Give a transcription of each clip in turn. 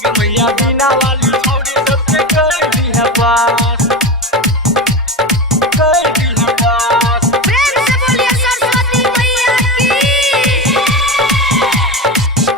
गे मैया बीना वाली छोड़ी सबके कर दी है पास, कर दी है पास। प्रेम से बोलिए सरस्वती मैया की।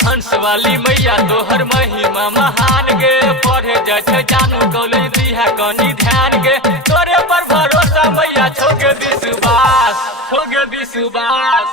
हंस वाली मैया तोहर महिमा महान गे, पढ़े जाए जानू कॉलेज दी है कनी ध्यान गे, तोरे पर भरोसा मैया छोगे विश्वास, छोगे विश्वास।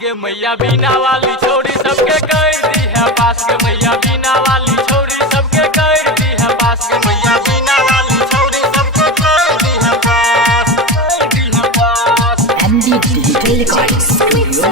गे मैया बीना वाली छोड़ी सबके कर दी है पास, गे मैया बीना वाली छोड़ी सबके कर दी है पास, गे मैया बीना वाली छोड़ी सबके कर दी है पास, कर दी है पास। MB Digital Recording Studio,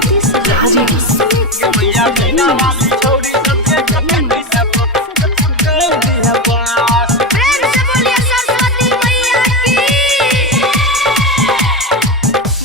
Rajini. गे मैया बीना वाली छोड़ी सबके कर दी है पास। प्रेम से बोलिए सरस्वती मैया की।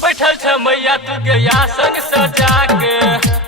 बैठल छ मैया तू गे आसन सजा के,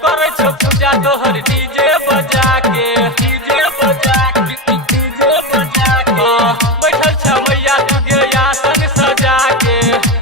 करे छो पूजा तोहर डीजे बजा के, डीजे बजा के, डीजे बजा के। बैठल छ मैया तू गे आसन सजा के,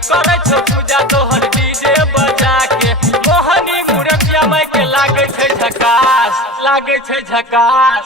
करे छो पूजा तोहर डीजे बजा के। मोहनी मूर्तिया माई के लागे छै झकास, लागे छै झकास।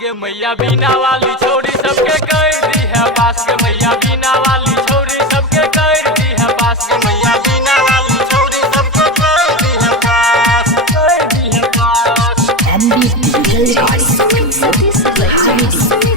गे मैया बीना वाली छोड़ी सबके कर दी है पास, गे मैया बीना वाली छोड़ी सबके कर दी है पास, गे मैया बीना वाली छोड़ी सबके कर दी है पास, कर दी है पास। MB Digital Recording Studio, Rajini.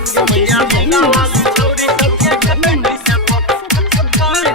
गे मैया बीना वाली छोड़ी सबके कर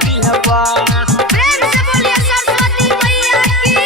दी है पास। प्रेम से बोलिए सरस्वती मैया की।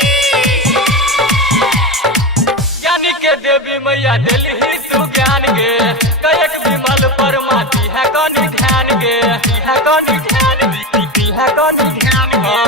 ज्ञानी के देवी मैया दिल ही तू ज्ञान गे, कयक विमल परमाती है कनी ध्यान गे, है कनी ध्यान, है कनी ध्यान गे।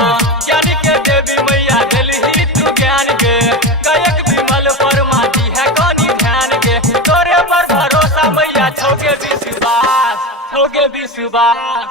ज्ञानी के देवी मैया दिल ही तू ज्ञान गे, कयक विमल परमाती है कनी ध्यान गे, तोरे पर भरोसा मैया छोगे विश्वास, छोगे विश्वास।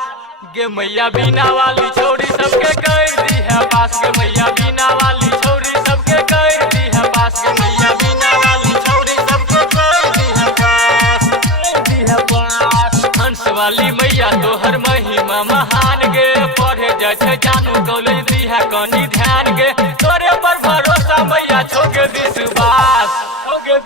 गे मैया बीना वाली छोड़ी सबके कर दी है पास, गे मैया बीना वाली छोड़ी सबके कर दी है पास, गे मैया बीना वाली छोड़ी सबके कर दी है पास, कर दी है पास। हंस वाली मैया तोहर महिमा महान गे, पढ़े जाए जानू कॉलेज दी है कनी ध्यान गे, तोरे पर भरोसा मैया छोगे विश्वास, छोगे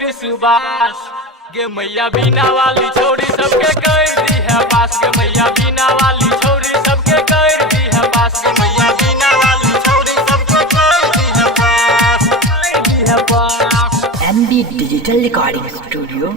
विश्वास। गे मैया बीना वाली छोड़ी सबके कर दी है पास, गे मैया बीना वाली छोड़ी सबके कर दी है पास, गे मैया बीना वाली छोड़ी सबके कर दी है पास, कर दी है पास। MB Digital Recording Studio,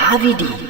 Havidi.